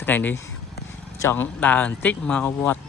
ថ្ងៃនេះចង់ដើរបន្តិចមកវត្ត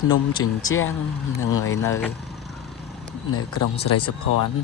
ភ្នំជញ្ជាំងនឹងហើយនៅក្រុងសិរីសុភ័ណ្ឌ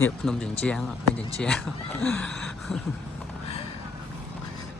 នេះភ្នំជញ្ជាំងអត់មានជញ្ជាំង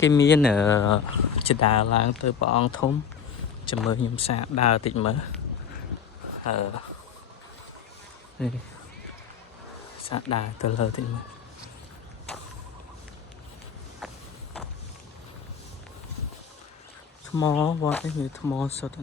គេមានជាដើរឡើងទៅព្រះអង្គធំចាំមើលខ្ញុំសាកដើរតិចមើលនេះសាកដើរទៅលើតិចមើលថ្មវត្តនេះមានថ្មសុទ្ធ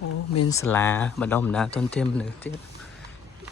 អូមានសាលាបណ្ដុះបណ្ដាលទុនធានមនុស្សទៀត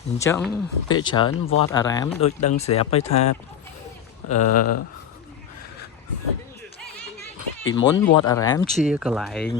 អញ្ចឹងពាក្យច្រើនវត្តអារាមដូចដឹងស្រាប់ហើយថាពីមុនវត្តអារាមជាកន្លែង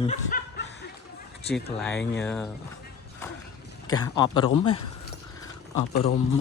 ការអប់រំ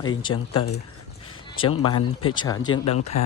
អីអញ្ចឹងទៅអញ្ចឹងបានភាគច្រើនយើងដឹងថា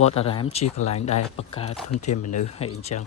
វត្តអារាមជាកន្លែងដែលបង្កើតធនធានមនុស្សហើយអញ្ចឹង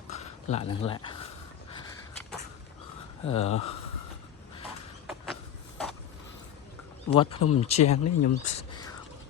វត្តភ្នំជញ្ជាំងនេះខ្ញុំ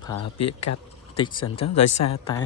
ប្រើពាក្យកាត់តិចសិនចឹងដោយសារតែ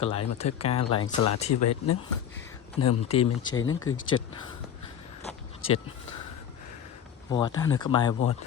កន្លែងមកធ្វើការកន្លែងសាលាធីវេតហ្នឹងនៅមន្ទីរមានជ័យហ្នឹងគឺចិត្តវត្តនៅក្បែរវត្ត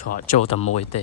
ច្រកចូលតែមួយទេ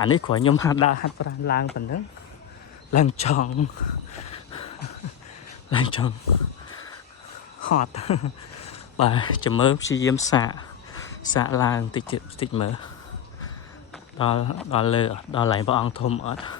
អានេះគ្រាន់ខ្ញុំហាត់ប្រាណឡើងប៉ុណ្ណឹងឡើងចង់ហត់បាទចាំមើលព្យាយាមសាកឡើងតិចមើលដល់លើដល់ឡើងព្រះអង្គធំអត់1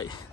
2 3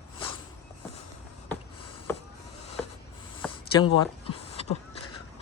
ចឹងវត្ត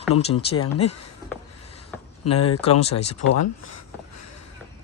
ភ្នំជញ្ជាំងនេះនៅក្រុងសិរីសុភ័ណ្ឌ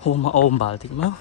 ហួសមកអូមបាល់តិចមក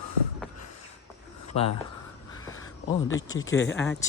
បាទអូដូចគេអាច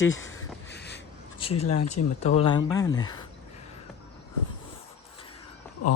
ជិះឡានជិះម៉ូតូឡើងបានណាអូ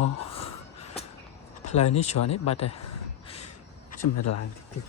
ផ្លូវនេះច្រើននេះបាត់ហើយខ្ញុំទៅឡើងតិច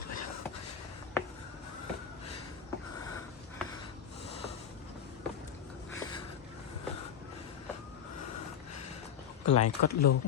កន្លែងកត់លោក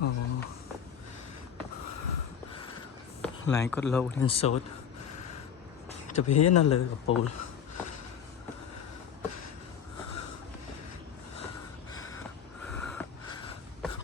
អូកន្លែងកត់លោករៀនសូត្រទៅវានៅលើកពូល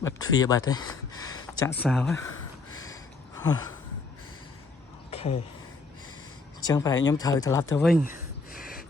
បាត់ទ្វារបាត់ហើយចាក់សោអូខេអញ្ចឹងបែរខ្ញុំត្រូវត្រឡប់ទៅវិញ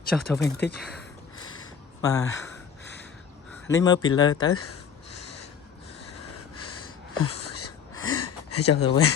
ចុះទៅវិញតិចបាទនេះមើលពីលើទៅហើយចុះទៅវិញ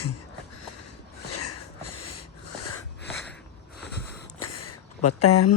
បើតាម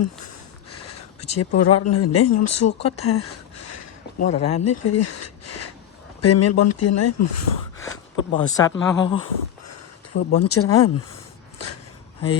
ប្រជាពលរដ្ឋនៅនេះខ្ញុំសួរគាត់ថាវត្តអារាមនេះពេលមានបុណ្យទានអីពុទ្ធបរិស័ទមកធ្វើបុណ្យច្រើនហើយ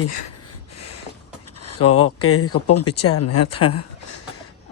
ក៏គេកំពុងពិចារណាថា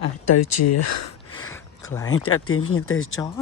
អាចទៅជាកន្លែងតាក់ទាញភ្ញៀវទេសចរ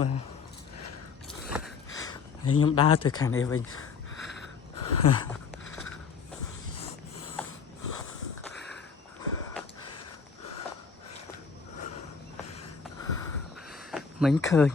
បាទហើយខ្ញុំដើរទៅខាងនេះវិញមិនឃើញ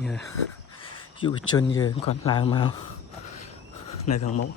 យុវជនយើងគាត់ឡើងមកនៅខាងមុខ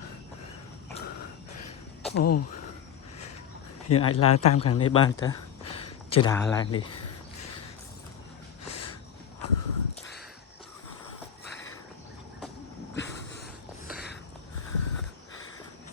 អូយើងអាចឡើងតាមខាងនេះបានតើជាដើរឡើងនេះ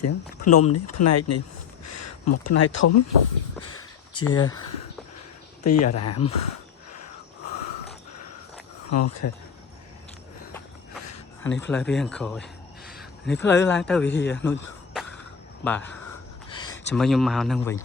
ចឹងភ្នំនេះផ្នែកនេះmộtផ្នែកធំជាទីអារាមអូខេអានេះផ្លូវវាក្រោយនេះផ្លូវឡើងទៅវិហារនោះបាទចាំមើលខ្ញុំមកនឹងវិញ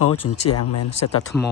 អូជញ្ជាំងមែនសិតតែថ្ម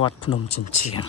វត្តភ្នំជញ្ជាំង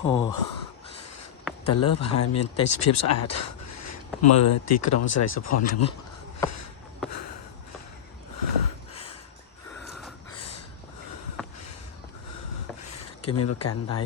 អូតែលើប្រហែលមានទេសភាពស្អាតមើលទីក្រុងសិរីសុភ័ណ្ឌទាំង គេមានប្រកាន់ដៃ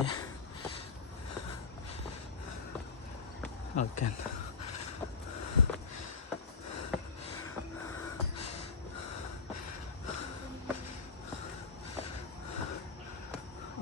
អត់កាន់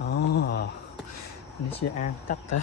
អូនេះជាអាងទឹកតា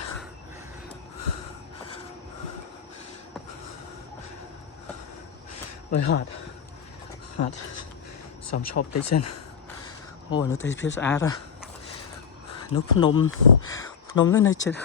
ហត់សំឈប់តិចសិនអូនោះទេសភាពស្អាតនោះភ្នំនេះនៅចិត្ត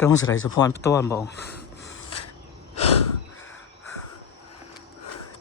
ក្រុងសេរីសុភ័ណ្ឌផ្ទាល់ហ្មង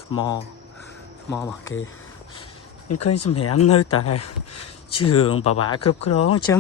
ថ្មរបស់គេខ្ញុំឃើញសម្រាប់នៅតែជើងបបាក់គ្រប់គ្រងអញ្ចឹង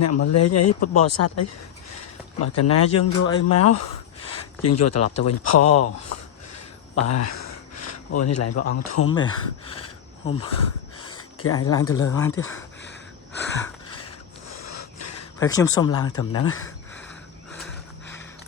អ្នកមកលេងអីពុតបរិស័ទអីបើកាលណាយើងយកអីមកយើងយកត្រឡប់ទៅវិញផងបាទអូនេះឡើងព្រះអង្គធំឯងគេអាចឡើងទៅលើបានទៀតហើយខ្ញុំសុំឡើងត្រឹមហ្នឹង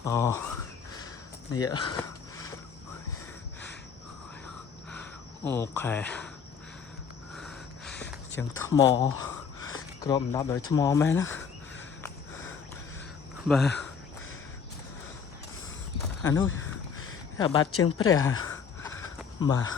អូនេះអូខេជាងថ្មគ្របដណ្ដប់ដោយថ្មមែនណាបាទអានោះអាបាត់ជើងព្រះបាទ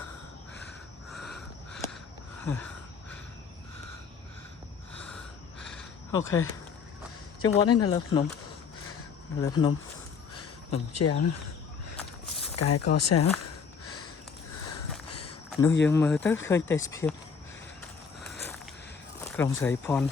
អូខេជាងវត្តនេះនៅលើភ្នំជាងកាយកសាងនោះយើងមើលទៅឃើញទេសភាពក្រុងស្រីភ័ណ្ឌ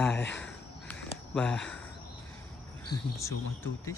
ដែរបាទស៊ូមទូតិច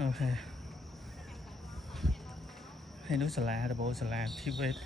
អូខេហើយនោះសាលាដំបូងសាលាធីវេត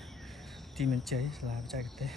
ទីមានជ័យសាលាបច្ចេកទេស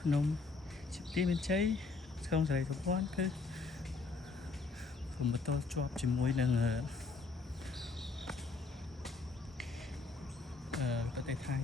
ភ្នំទីមានជ័យក្រុងស្រីសុភ័ណ្ឌគឺผมបន្តជាប់ជាមួយនឹងប្រទេសថៃ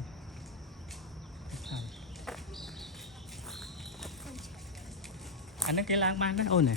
អានេះគេឡើងបានណាអូន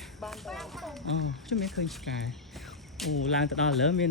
អូខ្ញុំមានឃើញឆ្កែអូឡើងទៅដល់លើមា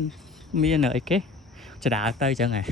នអីគេចដាទៅចឹងហ៎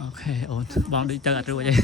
អូខេអូនបងដូចទៅអត់រួចទេ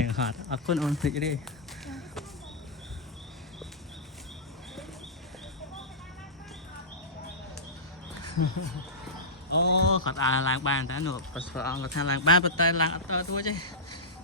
យ៉ាងហត់អរគុណអូនភ្លេចទេអូគាត់ឡើងបានតែនោះព្រះអង្គគាត់ថាឡើងបានប៉ុន្តែឡើងអត់ទៅរួចទេ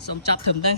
សុំចាប់ត្រឹមហ្នឹង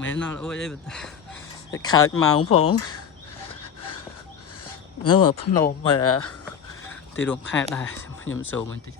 មែនអត់រួចទេតែខើចម៉ោងផងនៅភ្នំទីរួមខេត្តដែរខ្ញុំសូមបន្តិច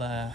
បាទ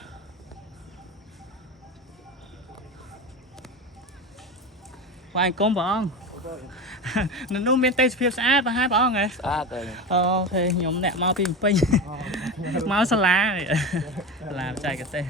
វាយកុំបងនៅនោះមានទេសភាពស្អាតប្រហែលព្រះអង្គហ៎ស្អាតទេអូខេខ្ញុំអ្នកមកពីពេញមកសាលាបច្ចេកទេស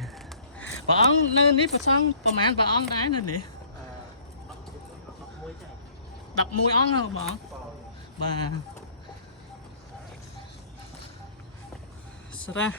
ព្រះអង្គនៅនេះប្រសងប្រហែលព្រះអង្គដែរនៅនេះ11អង្គហ៎បងបាទស្រះ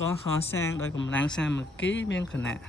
ក៏ខសាងដោយកម្លាំងសាមគ្គីមានគណៈ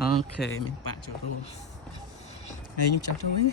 អូខេមានបាក់ចូលរួមហើយខ្ញុំចាប់ចូលវិញ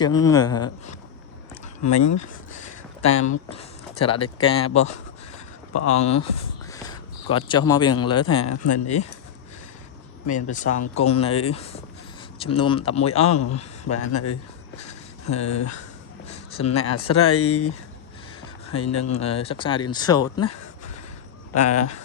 ចឹងមិញតាមចរដីការបស់ព្រះអង្គគាត់ចុះមកពីខាងលើថានៅនេះមានព្រះសង្ឃគង់នៅចំនួន11អង្គបាទនៅសំណាក់អាស្រ័យហើយនឹងសិក្សារៀនសូត្រណាបាទ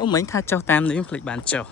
អូមិញថាចុះតាមនេះភ្លេចបានចុះ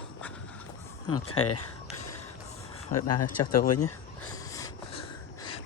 អូខេហើយដើរចុះទៅវិញ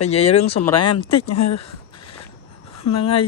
និយាយរឿងសម្រាមបន្តិចហ្នឹងហើយ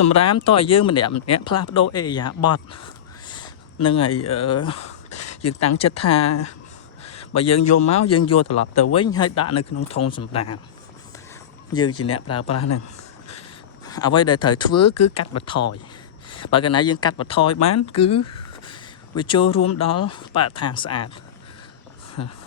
សម្រាមតើឲ្យយើងម្នាក់ផ្លាស់ប្ដូរអេយ៉ាបតហ្នឹងហើយយើងតាំងចិត្តថាបើយើងយកមកយើងយកត្រឡប់ទៅវិញហើយដាក់នៅក្នុងធុងសម្រាមយើងជាអ្នកប្រើប្រាស់ហ្នឹងអ្វីដែលត្រូវធ្វើគឺកាត់បន្ថយបើកាលណាយើងកាត់បន្ថយបានគឺវាចូលរួមដល់បរិស្ថានស្អាត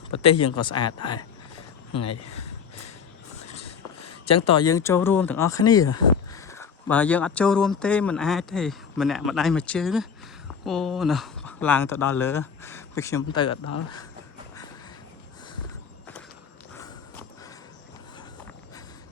ប្រទេសយើងក៏ស្អាតដែរហ្នឹងហើយអញ្ចឹងតើយើងចូលរួមទាំងអស់គ្នា bà dương ắt châu rùm tê mình ai thế mình nè mà đây mà chứ ô nè làng tao đó lửa việc xem tao ở đó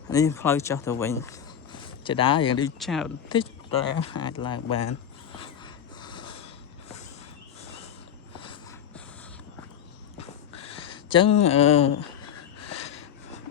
đi phơi cho tụi mình chả đá giờ đi chào thích ra hai làng bàn chẳng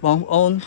bóng ôn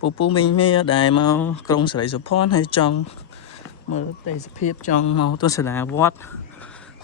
phụ mình mê đài màu công sợi support hay trong mở tay phiếp trong màu tôi sẽ là vót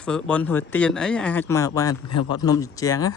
vợ bọn hồi tiền ấy ai mà bàn vót nôm chén á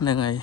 là ngày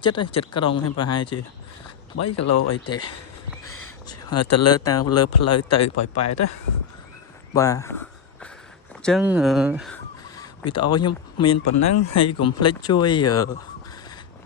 chết ấy chết cái đồng hay bà hai chị mấy cái lô ấy thì từ lơ tao lơ lơ từ bài bài đó và chân vì tao nhưng mình vẫn năng hay cùng play chui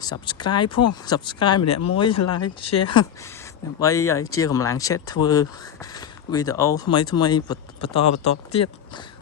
subscribe không subscribe mình để mối like share bây giờ chia cầm làng set thưa video mấy to tiết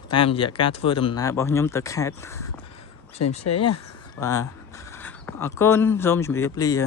tam giờ ca thưa đầm nại bao nhiêu từ khác xem xé và con zoom chuẩn bị